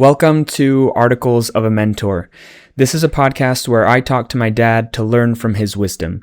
Welcome to Articles of a Mentor. This is a podcast where I talk to my dad to learn from his wisdom.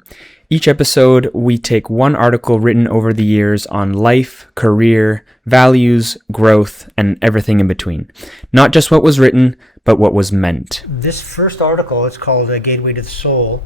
Each episode, we take one article written over the years on life, career, values, growth, and everything in between. Not just what was written, but what was meant. This first article, it's called Gateway to the Soul.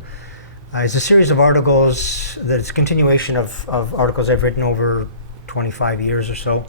It's a series of articles that's a continuation of articles I've written over 25 years or so.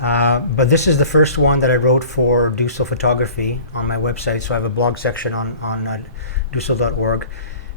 But this is the first one that I wrote for Dusil Photography on my website. So I have a blog section on dusil.org.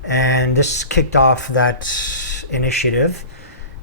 And this kicked off that initiative.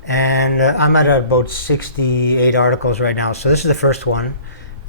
And I'm at about 68 articles right now. So this is the first one.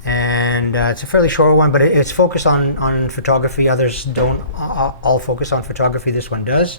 And it's a fairly short one, but it's focused on photography. Others don't all focus on photography. This one does.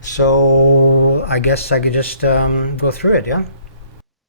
So I guess I could just go through it, yeah?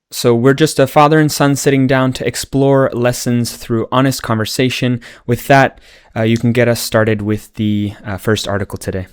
So we're just a father and son sitting down to explore lessons through honest conversation. With that, you can get us started with the first article today.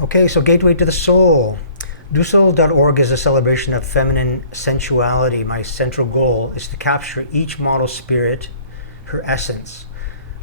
Okay, so Gateway to the Soul. Dusil.org is a celebration of feminine sensuality. My central goal is to capture each model's spirit, her essence.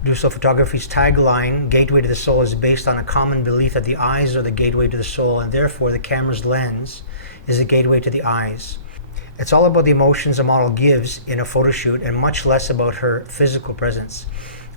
Dusil Photography's tagline, Gateway to the Soul, is based on a common belief that the eyes are the gateway to the soul, and therefore the camera's lens is a gateway to the eyes. It's all about the emotions a model gives in a photo shoot and much less about her physical presence.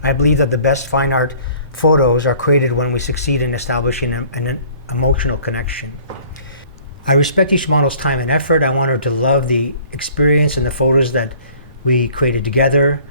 I believe that the best fine art photos are created when we succeed in establishing an emotional connection. I respect each model's time and effort. I want her to love the experience and the photos that we created together.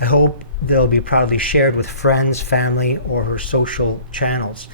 I hope they'll be proudly shared with friends, family, or her social channels.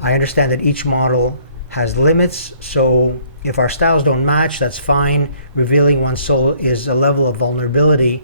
I understand that each model has limits, so if our styles don't match, that's fine. Revealing one's soul is a level of vulnerability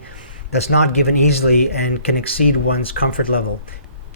that's not given easily and can exceed one's comfort level.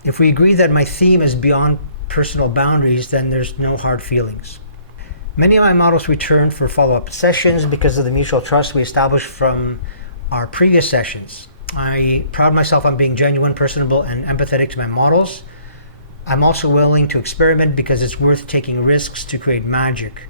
If we agree that my theme is beyond personal boundaries, then there's no hard feelings. Many of my models return for follow-up sessions because of the mutual trust we established from our previous sessions. I pride myself on being genuine, personable, and empathetic to my models. I'm also willing to experiment because it's worth taking risks to create magic.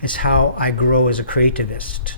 It's how I grow as a creativist.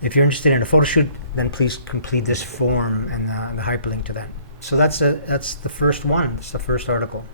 If you're interested in a photo shoot, then please complete this form and the hyperlink to that. So that's the first one. That's the first article.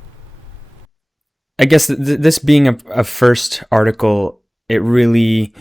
I guess this being a first article, it really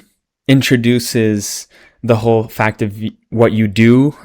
introduces the whole fact of what you do,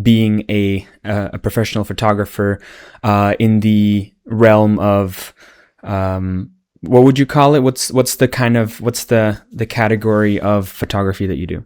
being a professional photographer in the realm of what would you call it? What's the category of photography that you do?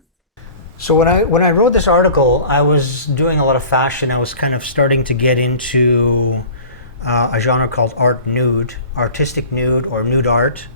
So when I wrote this article, I was doing a lot of fashion. I was kind of starting to get into a genre called art nude, artistic nude, or nude art.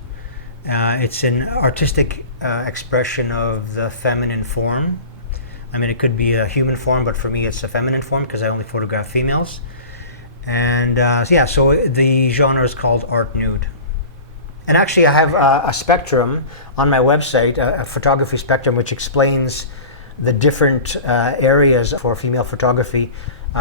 It's an artistic expression of the feminine form. I mean, it could be a human form, but for me it's a feminine form because I only photograph females. And so the genre is called art nude. And actually I have a spectrum on my website, a photography spectrum, which explains the different areas for female photography,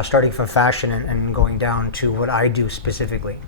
starting from fashion and going down to what I do specifically.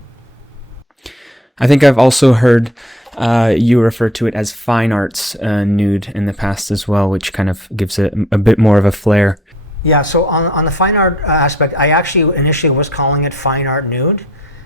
I think I've also heard you refer to it as fine arts nude in the past as well, which kind of gives it a bit more of a flair. Yeah, so on the fine art aspect, I actually initially was calling it fine art nude,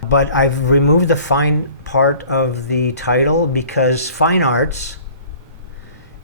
but I've removed the fine part of the title because fine arts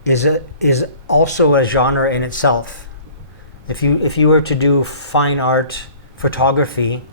is also a genre in itself. If you were to do fine art photography,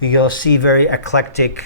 you'll see very eclectic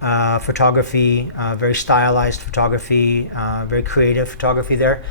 photography, very stylized photography, very creative photography there.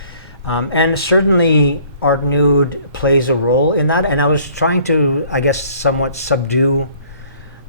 And certainly art nude plays a role in that. And I was trying to, I guess, somewhat subdue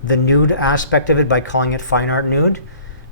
the nude aspect of it by calling it fine art nude.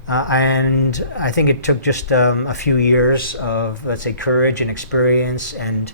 And I think it took just a few years of, let's say, courage and experience and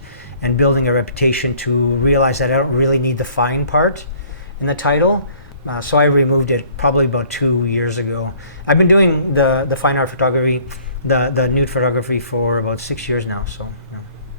building a reputation to realize that I don't really need the fine part in the title. So I removed it probably about 2 years ago. I've been doing the fine art photography, the nude photography for about 6 years now. So.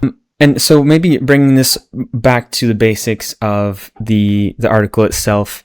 Yeah. And so maybe bringing this back to the basics of the article itself,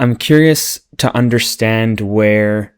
I'm curious to understand where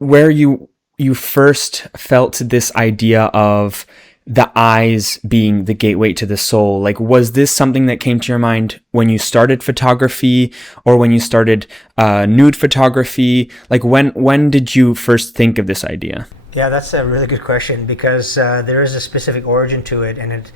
you first felt this idea of the eyes being the gateway to the soul. Like, was this something that came to your mind when you started photography, or when you started nude photography? Like, when did you first think of this idea? Yeah, that's a really good question, because there is a specific origin to it, and it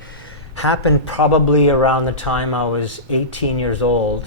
happened probably around the time I was 18 years old.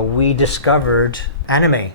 We discovered anime.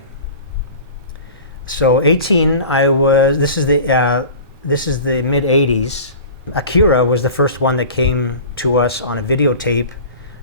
So 18, this is the mid 80s. Akira was the first one that came to us on a videotape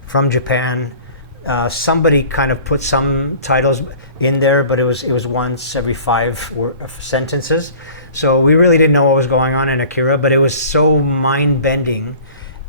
from Japan. Somebody kind of put some titles in there, but it was once every 5 sentences. So we really didn't know what was going on in Akira, but it was so mind-bending.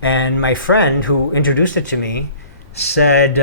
And my friend who introduced it to me said,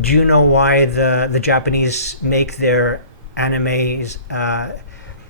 do you know why the Japanese make their animes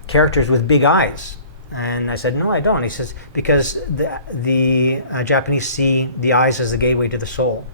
characters with big eyes? And I said, no, I don't. He says, because the Japanese see the eyes as the gateway to the soul.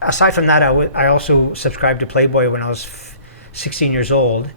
Aside from that, I also subscribed to Playboy when I was 16 years old.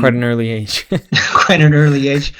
Quite an early age. Quite an early age.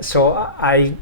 So I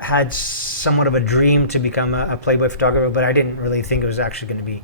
had somewhat of a dream to become a Playboy photographer, but I didn't really think it was actually going to be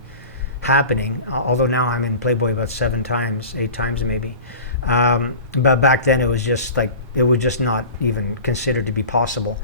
happening. Although now I'm in Playboy about 7 times, 8 times maybe. But back then it was just not even considered to be possible.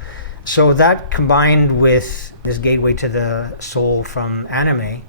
So that, combined with this gateway to the soul from anime,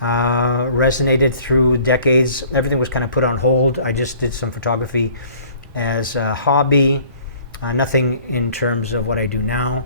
resonated through decades. Everything was kind of put on hold. I just did some photography as a hobby, nothing in terms of what I do now.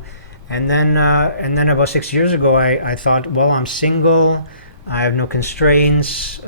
And then about 6 years ago, I thought, well, I'm single, I have no constraints,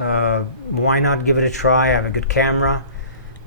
why not give it a try? I have a good camera.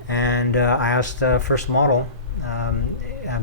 And I asked the first model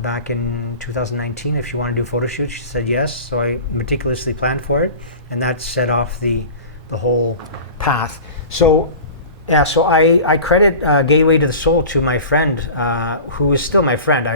back in 2019 if she wanted to do a photo shoot. She said yes, so I meticulously planned for it, and that set off the whole path. So yeah, so I credit Gateway to the Soul to my friend, who is still my friend.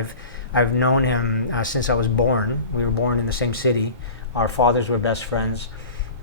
I've known him since I was born. We were born in the same city. Our fathers were best friends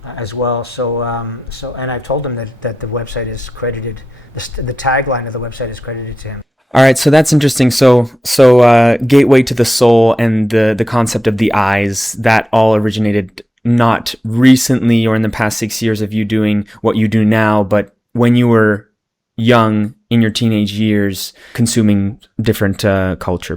as well. So and I've told him that the website is credited. The tagline of the website is credited to him. All right, so that's interesting. So gateway to the soul and the concept of the eyes, that all originated not recently or in the past 6 years of you doing what you do now, but when you were young, in your teenage years, consuming different culture,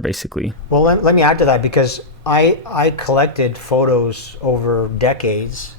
basically. Well, let me add to that, because I collected photos over decades.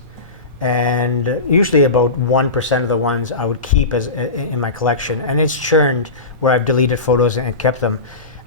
And usually about 1% of the ones I would keep as in my collection, and it's churned where I've deleted photos and kept them.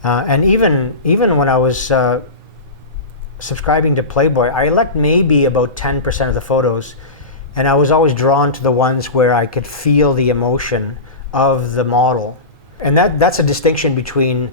And even when I was subscribing to Playboy, I elect maybe about 10% of the photos, and I was always drawn to the ones where I could feel the emotion of the model. And that's a distinction between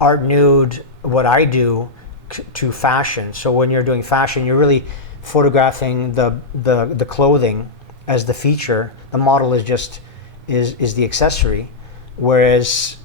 art nude, what I do, to fashion. So when you're doing fashion, you're really photographing the clothing as the feature. The model is the accessory, whereas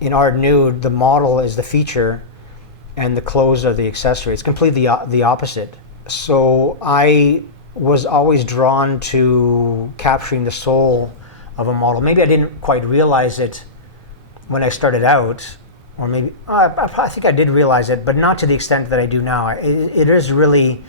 in art nude, the model is the feature and the clothes are the accessory. It's completely the opposite. So I was always drawn to capturing the soul of a model. Maybe I didn't quite realize it when I started out, or maybe I think I did realize it, but not to the extent that I do now. It is really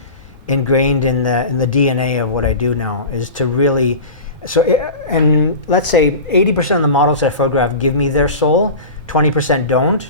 ingrained in the DNA of what I do now, is to really, and let's say 80% of the models that I photograph give me their soul, 20% don't.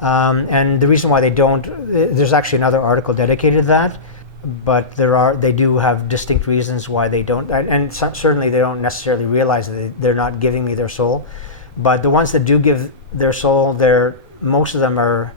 And the reason why they don't, there's actually another article dedicated to that, but they do have distinct reasons why they don't, and certainly they don't necessarily realize that they're not giving me their soul. But the ones that do give their soul, most of them are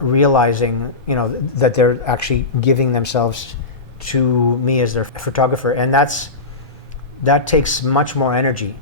realizing, that they're actually giving themselves to me as their photographer, and that takes much more energy,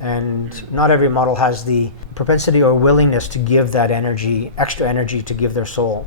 and not every model has the propensity or willingness to give that extra energy to give their soul.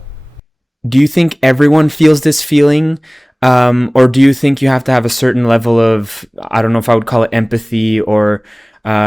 Do you think everyone feels this feeling, or do you think you have to have a certain level of, I don't know if I would call it empathy or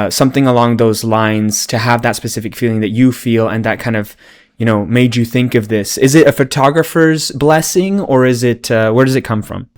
something along those lines, to have that specific feeling that you feel and that kind of made you think of this? Is it a photographer's blessing, or is it, where does it come from?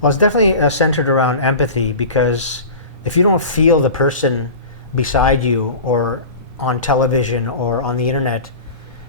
Well, it's definitely centered around empathy, because if you don't feel the person beside you, or on television or on the internet,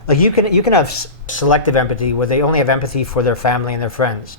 Like you can have selective empathy where they only have empathy for their family and their friends,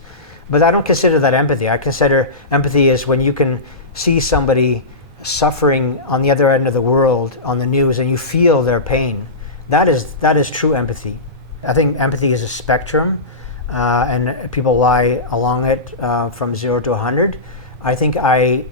but I don't consider that empathy. I consider empathy is when you can see somebody suffering on the other end of the world on the news and you feel their pain. That is true empathy. I think empathy is a spectrum, and people lie along it from 0 to 100. I think I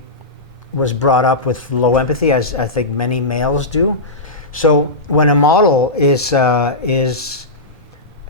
was brought up with low empathy, as I think many males do. So when a model is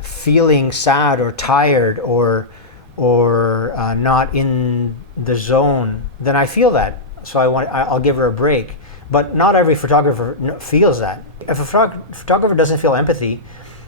feeling sad or tired or not in the zone, then I feel that. So I'll give her a break. But not every photographer feels that. If a photographer doesn't feel empathy,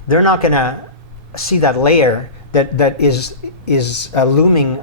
they're not going to see that layer that is looming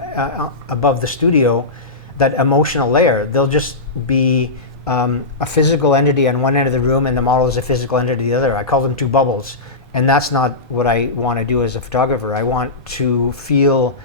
above the studio, that emotional layer. They'll just be a physical entity on one end of the room and the model is a physical entity the other. I call them two bubbles. And that's not what I want to do as a photographer. I want to feel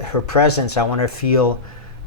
her presence. I want to feel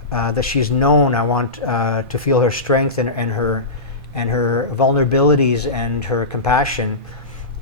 that she's known. I want to feel her strength and her vulnerabilities and her compassion.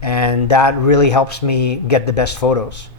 And that really helps me get the best photos.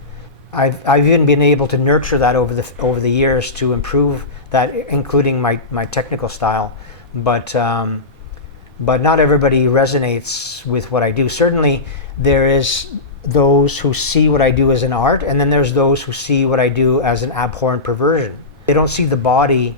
I've even been able to nurture that over the years to improve that, including my technical style. But not everybody resonates with what I do. Certainly, there is those who see what I do as an art, and then there's those who see what I do as an abhorrent perversion. They don't see the body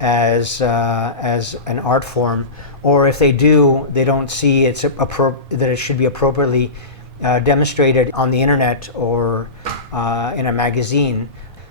as an art form, or if they do, they don't see that it should be appropriately demonstrated on the internet or in a magazine.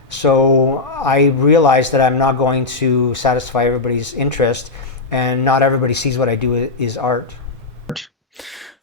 So I realized that I'm not going to satisfy everybody's interest, and not everybody sees what I do is art.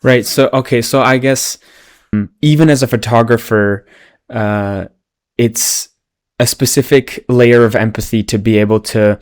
Right. So, okay. So I guess even as a photographer, it's a specific layer of empathy to be able to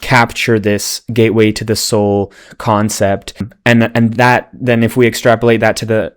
capture this gateway to the soul concept. And that, then if we extrapolate that to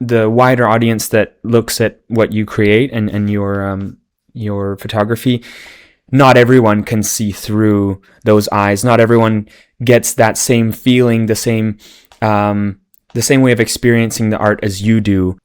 the wider audience that looks at what you create and your photography, not everyone can see through those eyes. Not everyone gets that same feeling, the same way of experiencing the art as you do.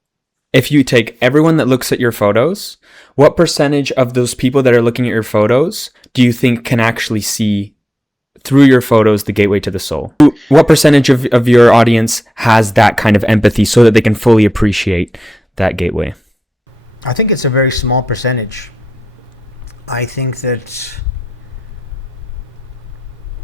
If you take everyone that looks at your photos, what percentage of those people that are looking at your photos do you think can actually see through your photos the gateway to the soul? What percentage of your audience has that kind of empathy so that they can fully appreciate that gateway? I think it's a very small percentage. I think that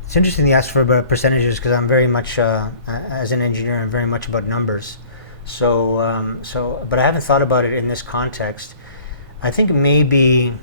it's interesting you ask for about percentages, because I'm very much, as an engineer, I'm very much about numbers. But I haven't thought about it in this context. I think maybe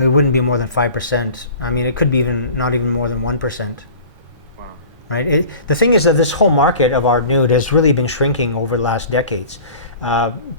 it wouldn't be more than 5%. I mean, it could be not even more than 1%. Wow. Right? The thing is that this whole market of art nude has really been shrinking over the last decades.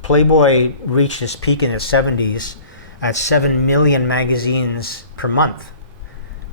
Playboy reached its peak in the 70s at 7 million magazines per month.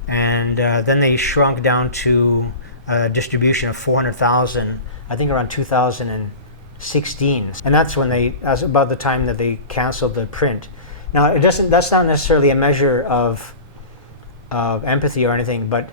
And then they shrunk down to a distribution of 400,000, I think around 2016. And that's about the time that they canceled the print. Now, that's not necessarily a measure of empathy or anything, but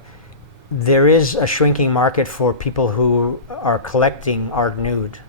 there is a shrinking market for people who are collecting art nude.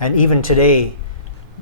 And even today,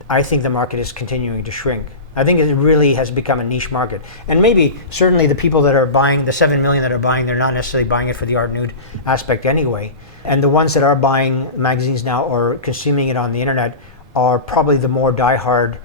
I think the market is continuing to shrink. I think it really has become a niche market. And maybe, certainly the people that are buying, the 7 million that are buying, they're not necessarily buying it for the art nude aspect anyway. And the ones that are buying magazines now or consuming it on the internet are probably the more diehard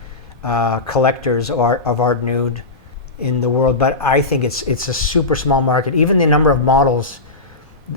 collectors of art nude in the world. But I think it's a super small market. Even the number of models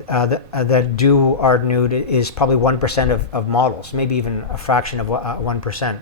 that do art nude is probably 1% of models, maybe even a fraction of 1%.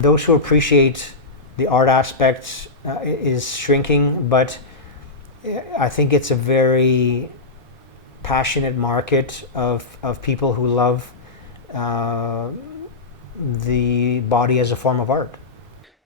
Those who appreciate the art aspect is shrinking, but I think it's a very passionate market of people who love the body as a form of art.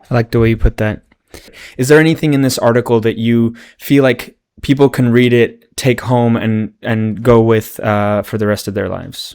I like the way you put that. Is there anything in this article that you feel like people can read it, take home, and go with for the rest of their lives?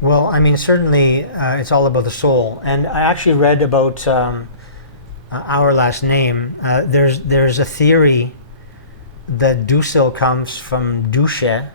Well, I mean, certainly it's all about the soul. And I actually read about our last name. There's a theory that Dusil comes from duše.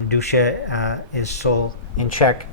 Duše is soul in Czech.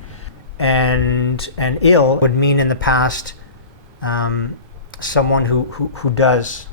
and ill would mean in the past someone who does.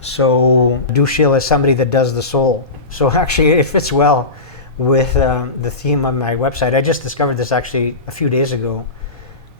So Dusil is somebody that does the soul. So actually it fits well with the theme of my website. I just discovered this actually a few days ago.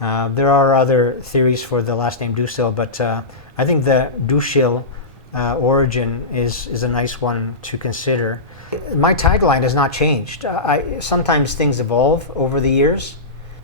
There are other theories for the last name Dusil, but I think the Dusil origin is a nice one to consider. My tagline has not changed. Sometimes things evolve over the years.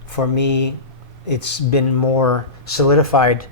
For me, it's been more solidified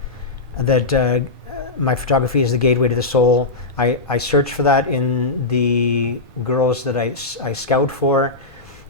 that my photography is the gateway to the soul. I search for that in the girls that I scout for.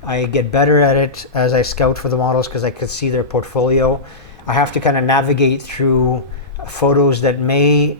I get better at it as I scout for the models because I could see their portfolio. I have to kind of navigate through photos that may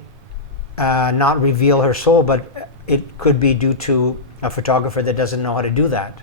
not reveal her soul, but it could be due to a photographer that doesn't know how to do that.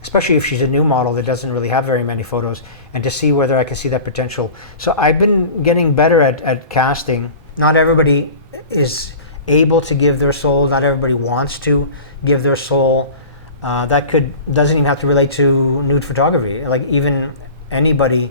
Especially if she's a new model that doesn't really have very many photos, and to see whether I can see that potential. So I've been getting better at casting. Not everybody is able to give their soul. Not everybody wants to give their soul. That doesn't even have to relate to nude photography. Like even anybody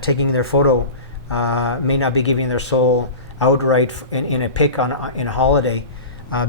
taking their photo may not be giving their soul outright in a pic in a holiday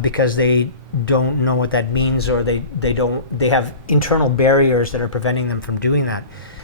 because they don't know what that means, or they have internal barriers that are preventing them from doing that.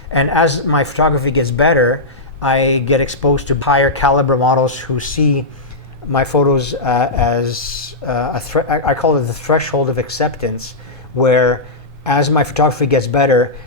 And as my photography gets better, I get exposed to higher caliber models who see my photos as I call it the threshold of acceptance, where as my photography gets better,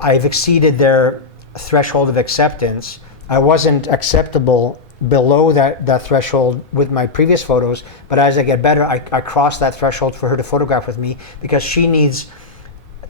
I've exceeded their threshold of acceptance. I wasn't acceptable below that threshold with my previous photos, but as I get better, I cross that threshold for her to photograph with me, because she needs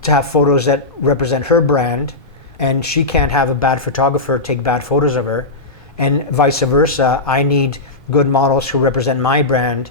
to have photos that represent her brand, and she can't have a bad photographer take bad photos of her, and vice versa. I need good models who represent my brand.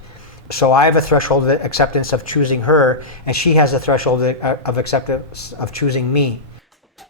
So I have a threshold of acceptance of choosing her, and she has a threshold of acceptance of choosing me.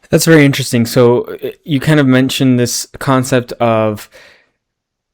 That's very interesting. So you kind of mentioned this concept of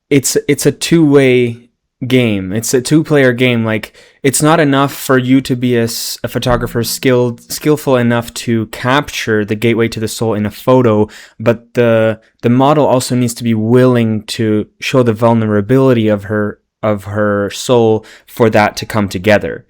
it's a two-way game. It's a two-player game. Like, it's not enough for you to be a photographer skillful enough to capture the gateway to the soul in a photo, but the model also needs to be willing to show the vulnerability of her soul for that to come together.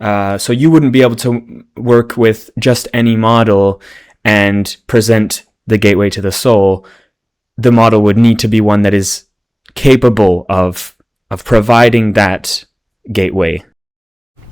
So you wouldn't be able to work with just any model and present the gateway to the soul. The model would need to be one that is capable of providing that gateway.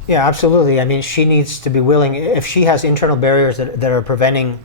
Yeah, absolutely. I mean, she needs to be willing. If she has internal barriers that are preventing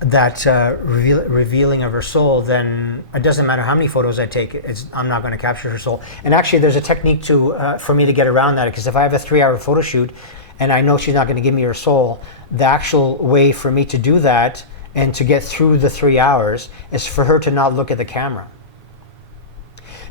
that revealing of her soul, then it doesn't matter how many photos I take. I'm not going to capture her soul. And actually, there's a technique for me to get around that, because if I have a 3-hour photo shoot and I know she's not going to give me her soul, the actual way for me to do that and to get through the 3 hours is for her to not look at the camera.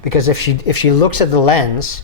Because if she looks at the lens,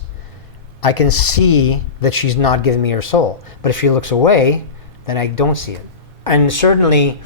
I can see that she's not giving me her soul. But if she looks away, then I don't see it. And certainly,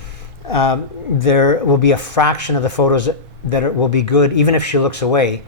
there will be a fraction of the photos that will be good, even if she looks away.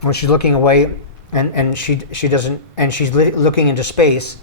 When she's looking away and she doesn't, and she's looking into space,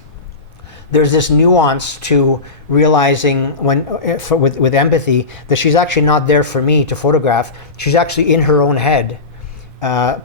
there's this nuance to realizing with empathy that she's actually not there for me to photograph. She's actually in her own head,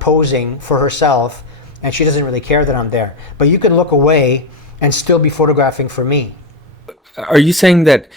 posing for herself, and she doesn't really care that I'm there. But you can look away and still be photographing for me. Are you saying that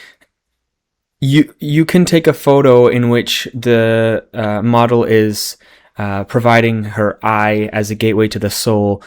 you can take a photo in which the model is providing her eye as a gateway to the soul,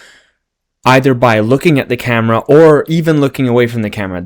either by looking at the camera or even looking away from the camera?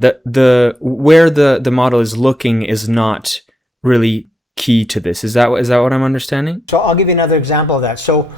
Where the model is looking is not really key to this. Is that what I'm understanding? So I'll give you another example of that. So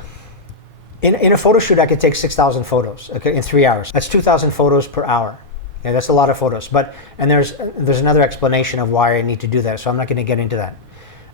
in a photo shoot, I could take 6,000 photos, okay, in 3 hours. That's 2,000 photos per hour. Yeah, that's a lot of photos. And there's another explanation of why I need to do that, so I'm not going to get into that.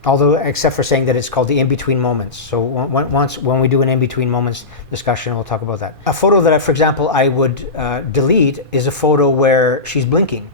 Although, except for saying that it's called the in-between moments. So when we do an in-between moments discussion, we'll talk about that. A photo that, for example, I would delete is a photo where she's blinking.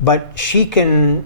But she can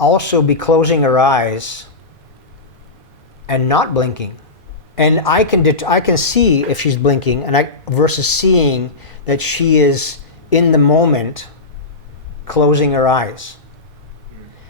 also be closing her eyes and not blinking. And I can see if she's blinking, versus seeing that she is in the moment closing her eyes.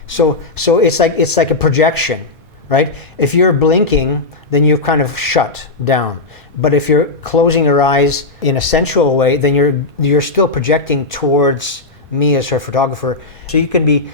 So it's like a projection, right? If you're blinking, then you're kind of shut down. But if you're closing your eyes in a sensual way, then you're still projecting towards me as her photographer. So you can be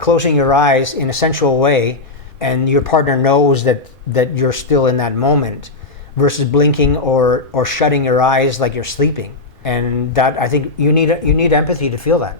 closing your eyes in a sensual way, and your partner knows that you're still in that moment, versus blinking or shutting your eyes like you're sleeping. And that, I think you need empathy to feel that.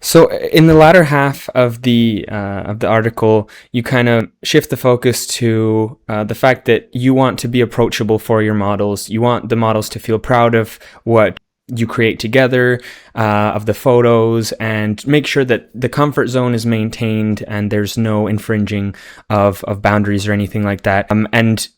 So in the latter half of the article, you kind of shift the focus to the fact that you want to be approachable for your models. You want the models to feel proud of what you create together, of the photos, and make sure that the comfort zone is maintained and there's no infringing of boundaries or anything like that. And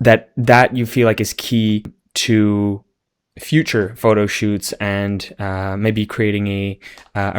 that you feel like is key to future photo shoots, and maybe creating a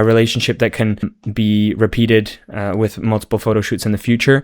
relationship that can be repeated with multiple photo shoots in the future.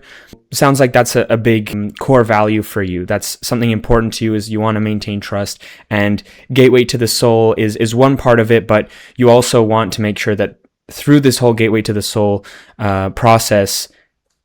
Sounds like that's a big core value for you. That's something important to you, is you want to maintain trust, and Gateway to the Soul is one part of it, but you also want to make sure that through this whole Gateway to the Soul process,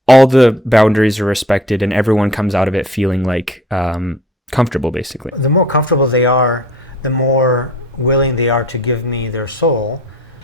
all the boundaries are respected and everyone comes out of it feeling like comfortable, basically. The more comfortable they are, the more willing they are to give me their soul.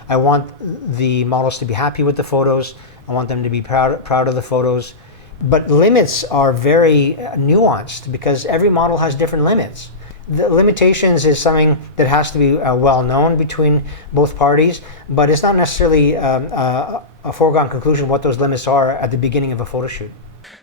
I want the models to be happy with the photos. I want them to be proud of the photos. But limits are very nuanced, because every model has different limits. The limitations is something that has to be well known between both parties, but it's not necessarily a foregone conclusion what those limits are at the beginning of a photo shoot.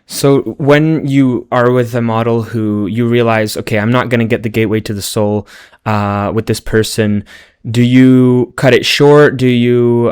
So when you are with a model who you realize, okay, I'm not going to get the Gateway to the Soul with this person, do you cut it short? Do you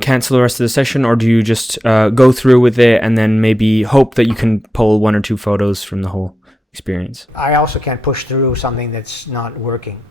cancel the rest of the session? Or do you just go through with it and then maybe hope that you can pull one or two photos from the whole experience? I also can't push through something that's not working,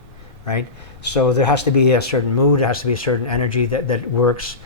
right? So there has to be a certain mood, there has to be a certain energy that works.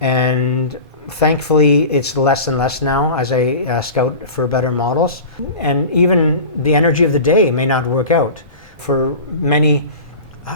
And thankfully, it's less and less now as I scout for better models. And even the energy of the day may not work out. For many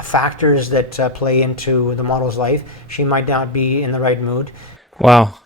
factors that play into the model's life, she might not be in the right mood. Wow.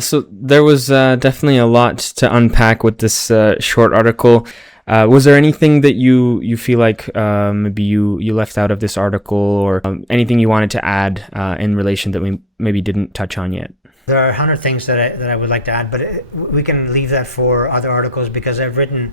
So there was definitely a lot to unpack with this short article. Was there anything that you feel like maybe you left out of this article, or anything you wanted to add in relation that we maybe didn't touch on yet? There are 100 things that I would like to add, but we can leave that for other articles, because I've written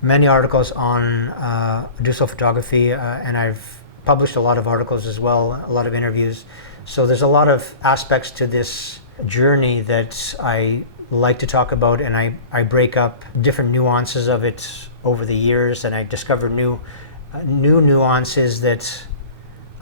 many articles on Dusil Photography, and I've published a lot of articles as well, a lot of interviews. So there's a lot of aspects to this journey that I like to talk about, and I break up different nuances of it over the years, and I discover new nuances that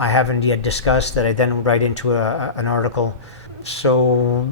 I haven't yet discussed that I then write into an article. So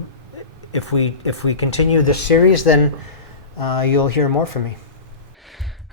if we continue this series, then you'll hear more from me.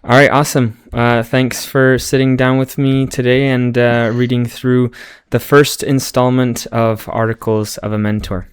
All right, awesome. Thanks for sitting down with me today and reading through the first installment of Articles of a Mentor.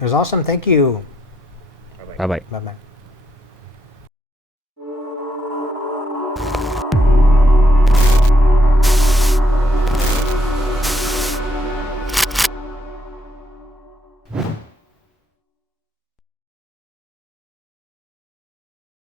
It was awesome. Thank you. Bye-bye. Bye-bye.